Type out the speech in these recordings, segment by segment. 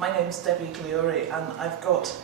My name's Debi Gliori and I've got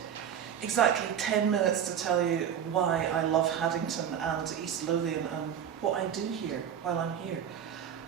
exactly 10 minutes to tell you why I love Haddington and East Lothian and what I do here while I'm here.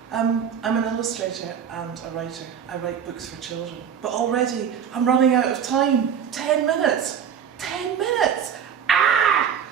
I'm an illustrator and a writer. I write books for children. But already I'm running out of time. 10 minutes! 10 minutes! Ah!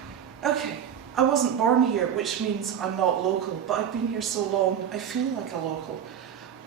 Okay, I wasn't born here, which means I'm not local, but I've been here so long I feel like a local.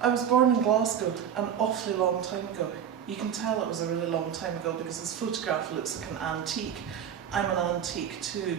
I was born in Glasgow an awfully long time ago. You can tell it was a really long time ago because this photograph looks like an antique. I'm an antique too.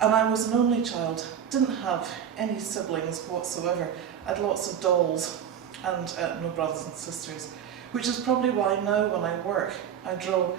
And I was an only child, didn't have any siblings whatsoever. I had lots of dolls and no brothers and sisters, which is probably why now when I work, I draw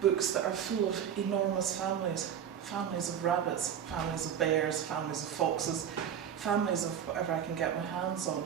books that are full of enormous families. Families of rabbits, families of bears, families of foxes, families of whatever I can get my hands on.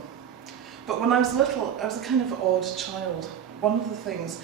But when I was little, I was a kind of odd child. One of the things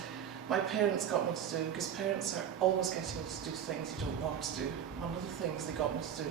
my parents got me to do, because parents are always getting you to do things you don't want to do, one of the things they got me to do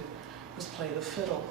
was play the fiddle.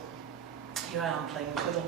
Here I am playing the fiddle.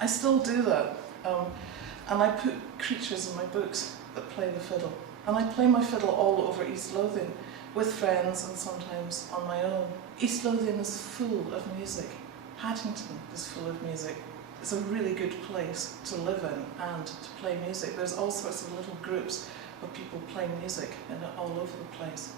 I still do that, and I put creatures in my books that play the fiddle. And I play my fiddle all over East Lothian, with friends and sometimes on my own. East Lothian is full of music. Haddington is full of music. It's a really good place to live in and to play music. There's all sorts of little groups of people playing music all over the place.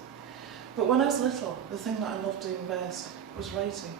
But when I was little, the thing that I loved doing best was writing.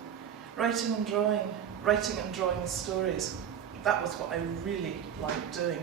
Writing and drawing stories. That was what I really liked doing.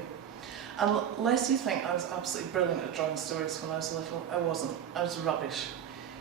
And lest you think I was absolutely brilliant at drawing stories when I was little, I wasn't. I was rubbish.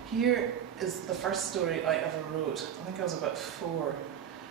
Here is the first story I ever wrote. I think I was about 4.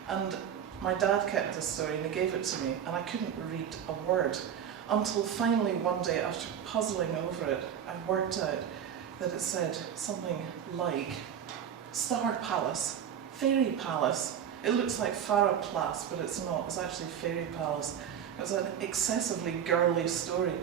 And my dad kept this story and he gave it to me, and I couldn't read a word until finally one day, after puzzling over it, I worked out that it said something like Star Palace, Fairy Palace. It looks like Farah Place, but it's not. It's actually Fairy Palace. It was an excessively girly story,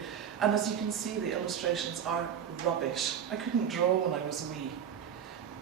and as you can see, the illustrations are rubbish. I couldn't draw when I was wee.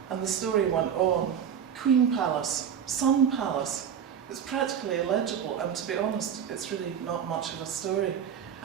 And the story went on. Queen Palace, Sun Palace. It's practically illegible, and to be honest, it's really not much of a story.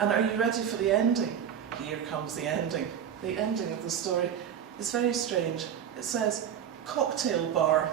And are you ready for the ending? Here comes the ending. The ending of the story is very strange. It says, cocktail bar.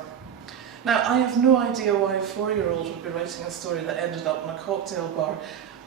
Now, I have no idea why a 4-year-old would be writing a story that ended up in a cocktail bar,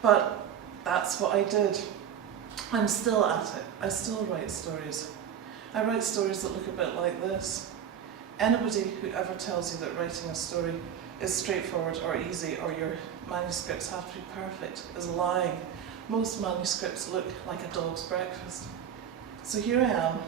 but that's what I did. I'm still at it. I still write stories. I write stories that look a bit like this. Anybody who ever tells you that writing a story is straightforward or easy, or your manuscripts have to be perfect, is lying. Most manuscripts look like a dog's breakfast. So here I am,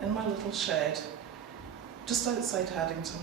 in my little shed, just outside Haddington,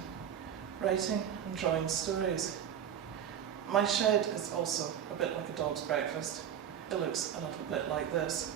writing and drawing stories. My shed is also a bit like a dog's breakfast. It looks a little bit like this.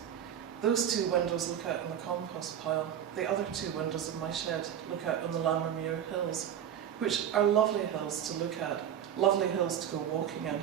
Those 2 windows look out on the compost pile. The other 2 windows of my shed look out on the Lammermuir Hills, which are lovely hills to look at, lovely hills to go walking in,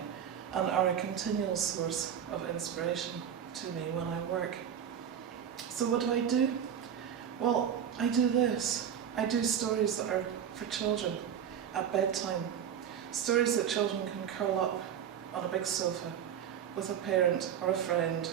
and are a continual source of inspiration to me when I work. So what do? Well, I do this. I do stories that are for children at bedtime. Stories that children can curl up on a big sofa with a parent or a friend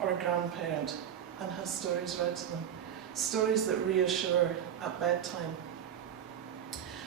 or a grandparent and have stories read to them. Stories that reassure at bedtime.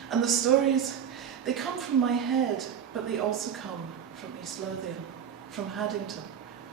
And the stories, they come from my head, but they also come from East Lothian, from Haddington,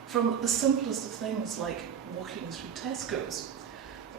from the simplest of things like walking through Tesco's,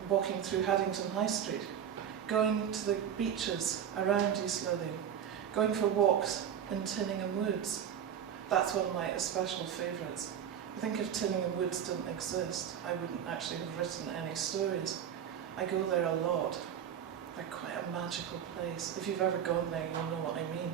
walking through Haddington High Street, going to the beaches around East Lothian, going for walks in Tinningham Woods. That's one of my especial favourites. I think if Tinningham Woods didn't exist, I wouldn't actually have written any stories. I go there a lot. They're quite a magical place. If you've ever gone there, you'll know what I mean.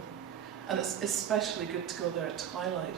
And it's especially good to go there at twilight,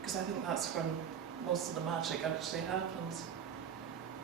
because I think that's when most of the magic actually happens.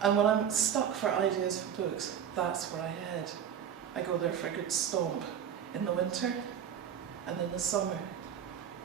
And when I'm stuck for ideas for books, that's where I head. I go there for a good stomp in the winter and in the summer.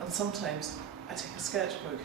And sometimes I take a sketchbook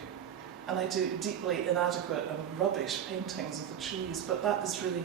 and I do deeply inadequate and rubbish paintings of the trees, but that is really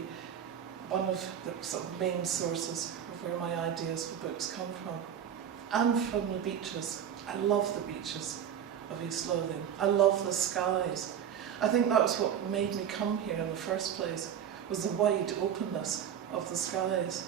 one of the sort of main sources of where my ideas for books come from. And from the beaches. I love the beaches of East Lothian. I love the skies. I think that was what made me come here in the first place, was the wide openness of the skies.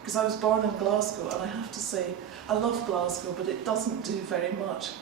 Because I was born in Glasgow, and I have to say, I love Glasgow, but it doesn't do very much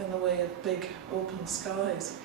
in the way of big open skies.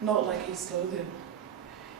Not like East Lothian.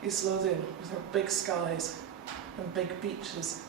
East Lothian with her big skies and big beaches.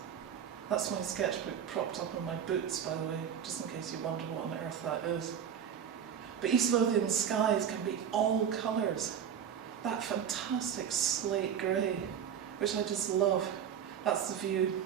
That's my sketchbook propped up on my boots, by the way, just in case you wonder what on earth that is. But East Lothian skies can be all colours. That fantastic slate grey, which I just love. That's the view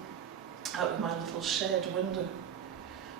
out of my little shed window.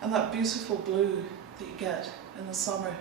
And that beautiful blue that you get in the summer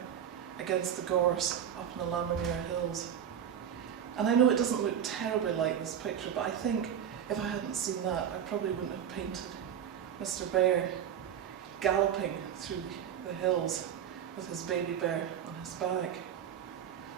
against the gorse up in the Lammermuir Hills. And I know it doesn't look terribly like this picture, but I think if I hadn't seen that, I probably wouldn't have painted Mr. Bear galloping through the hills with his baby bear on his back.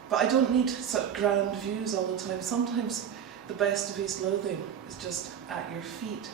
But I don't need such grand views all the time. Sometimes the best of East Lothian is just at your feet.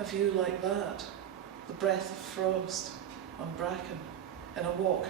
A view like that, the breath of frost on bracken in a walk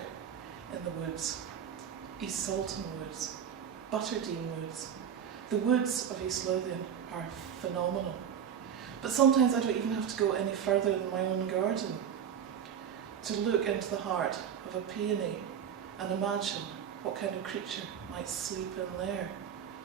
in the woods, East Salton Woods, Butterdean Woods. The woods of East Lothian are phenomenal. But sometimes I don't even have to go any further than my own garden to look into the heart of a peony and imagine what kind of creature might sleep in there.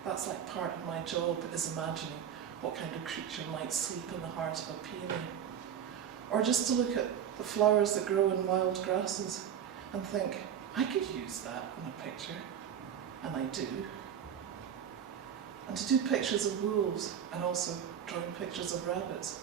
That's like part of my job, is imagining what kind of creature might sleep in the heart of a peony. Or just to look at the flowers that grow in wild grasses and think, I could use that in a picture, and I do. And to do pictures of wolves and also drawing pictures of rabbits.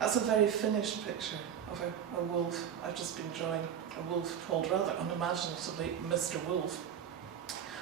That's a very finished picture of a wolf. I've just been drawing a wolf called, rather unimaginatively, Mr. Wolf.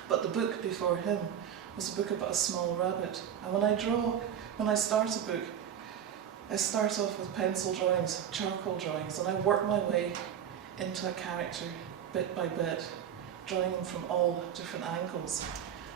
But the book before him was a book about a small rabbit. And when I start a book, I start off with pencil drawings, charcoal drawings, and I work my way into a character bit by bit, drawing them from all different angles.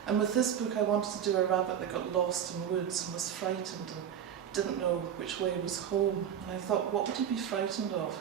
And with this book I wanted to do a rabbit that got lost in woods and was frightened and didn't know which way was home. And I thought, what would he be frightened of?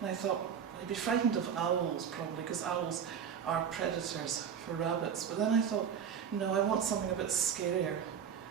And I thought, well, he'd be frightened of owls probably, because owls are predators for rabbits. But then I thought, no, I want something a bit scarier.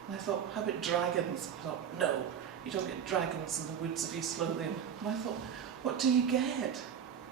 And I thought, how about dragons? I thought, no, you don't get dragons in the woods of East Lothian. And I thought, what do you get?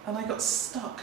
And I got stuck.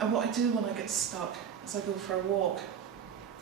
And what I do when I get stuck is I go for a walk.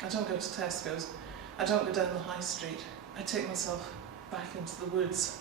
I don't go to Tesco's. I don't go down the high street. I take myself back into the woods.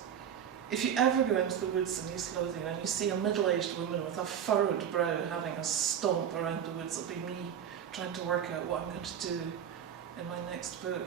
If you ever go into the woods in East Lothian and you see a middle-aged woman with a furrowed brow having a stomp around the woods, it'll be me trying to work out what I'm going to do in my next book.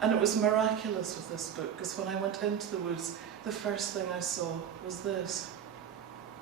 And it was miraculous with this book, because when I went into the woods, the first thing I saw was this.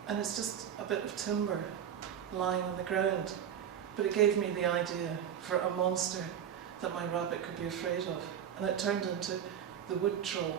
And it's just a bit of timber lying on the ground. But it gave me the idea for a monster that my rabbit could be afraid of. And it turned into the wood troll.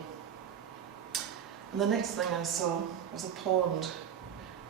And the next thing I saw was a pond,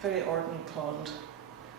very ordinary pond.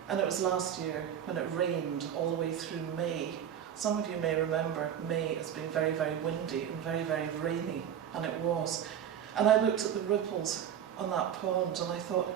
And it was last year when it rained all the way through May. Some of you may remember May as being very, very windy and very, very rainy, and it was. And I looked at the ripples on that pond and I thought,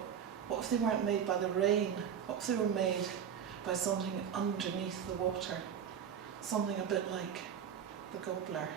what if they weren't made by the rain? What if they were made by something underneath the water? Something a bit like the gobbler.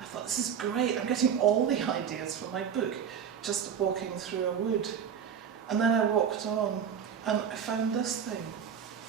I thought, this is great, I'm getting all the ideas from my book, just walking through a wood. And then I walked on and I found this thing.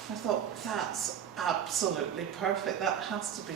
I thought, that's absolutely perfect, that has to be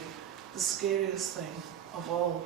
the scariest thing of all.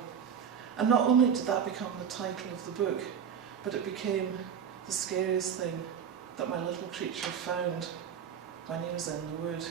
And not only did that become the title of the book, but it became the scariest thing that my little creature found when he was in the wood.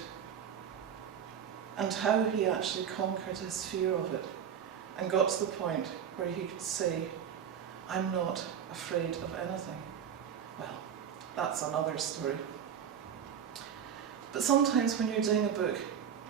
And how he actually conquered his fear of it and got to the point where he could say, I'm not afraid of anything. Well, that's another story. But sometimes when you're doing a book,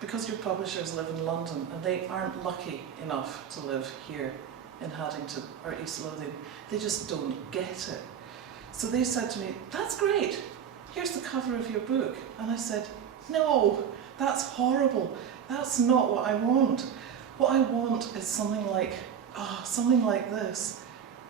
because your publishers live in London and they aren't lucky enough to live here in Haddington or East Lothian, they just don't get it. So they said to me, that's great, here's the cover of your book. And I said, no, that's horrible. That's not what I want. What I want is something like this,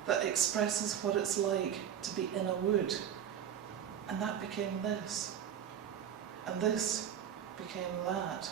that expresses what it's like to be in a wood. And that became this. And this became that.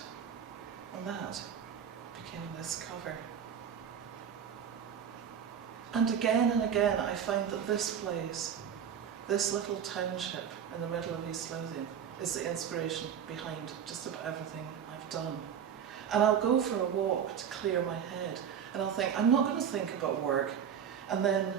And that became this cover. And again I find that this place, this little township in the middle of East Lothian, is the inspiration behind just about everything I've done. And I'll go for a walk to clear my head, and I'll think, I'm not going to think about work, and then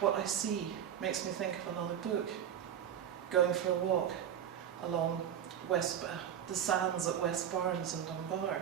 what I see makes me think of another book. Going for a walk along the sands at West Barnes in Dunbar,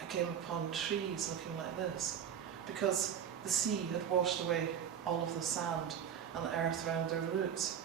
I came upon trees looking like this, because the sea had washed away all of the sand and the earth around their roots.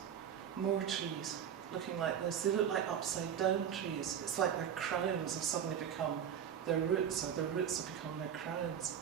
More trees looking like this. They look like upside down trees. It's like their crowns have suddenly become their roots, or their roots have become their crowns.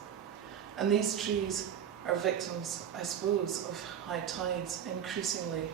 And these trees are victims, I suppose, of high tides, increasingly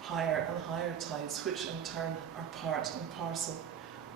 higher and higher tides, which in turn are part and parcel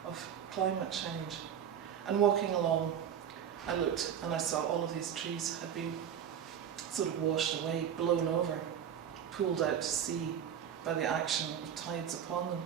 of climate change. And walking along, I looked and I saw all of these trees had been sort of washed away, blown over, pulled out to sea by the action of tides upon them.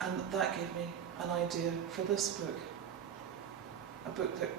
And that gave me an idea for this book. A book that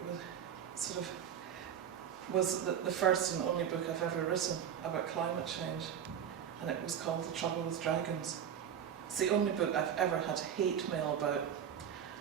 was the first and only book I've ever written about climate change. And it was called The Trouble with Dragons. It's the only book I've ever had hate mail about.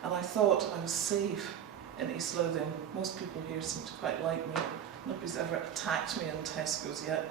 And I thought I was safe in East Lothian. Most people here seem to quite like me. Nobody's ever attacked me in Tesco's yet.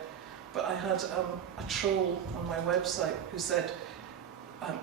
But I had a troll on my website who said,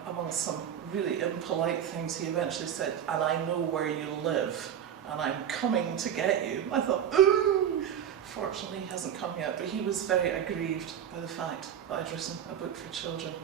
among some really impolite things, he eventually said, "And I know where you live, and I'm coming to get you." I thought, ooh! Fortunately, he hasn't come yet, but he was very aggrieved by the fact that I'd written a book for children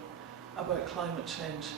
about climate change.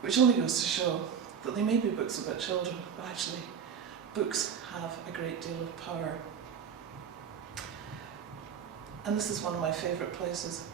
Which only goes to show that they may be books about children, but actually books have a great deal of power. And this is one of my favourite places,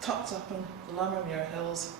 tucked up in the Lammermuir Hills.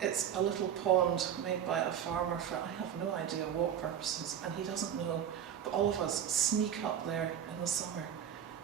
It's a little pond made by a farmer for I have no idea what purposes, and he doesn't know, but all of us sneak up there in the summer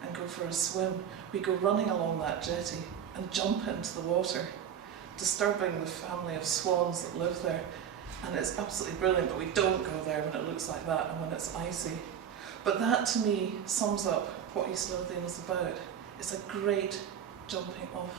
and go for a swim. We go running along that jetty and jump into the water, disturbing the family of swans that live there. And it's absolutely brilliant, but we don't go there when it looks like that and when it's icy. But that to me sums up what East Lothian is about. It's a great jumping off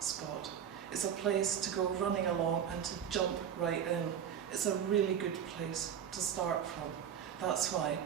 spot. It's a place to go running along and to jump right in. It's a really good place to start from. That's why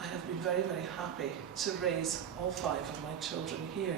I have been very, very happy to raise all 5 of my children here.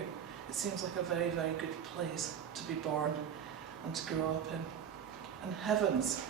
It seems like a very, very good place to be born and to grow up in. And heavens,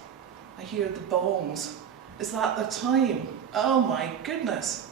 I hear the bongs. Is that the time? Oh my goodness.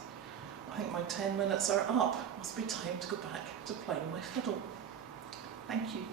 I think my 10 minutes are up. Must be time to go back to playing my fiddle. Thank you.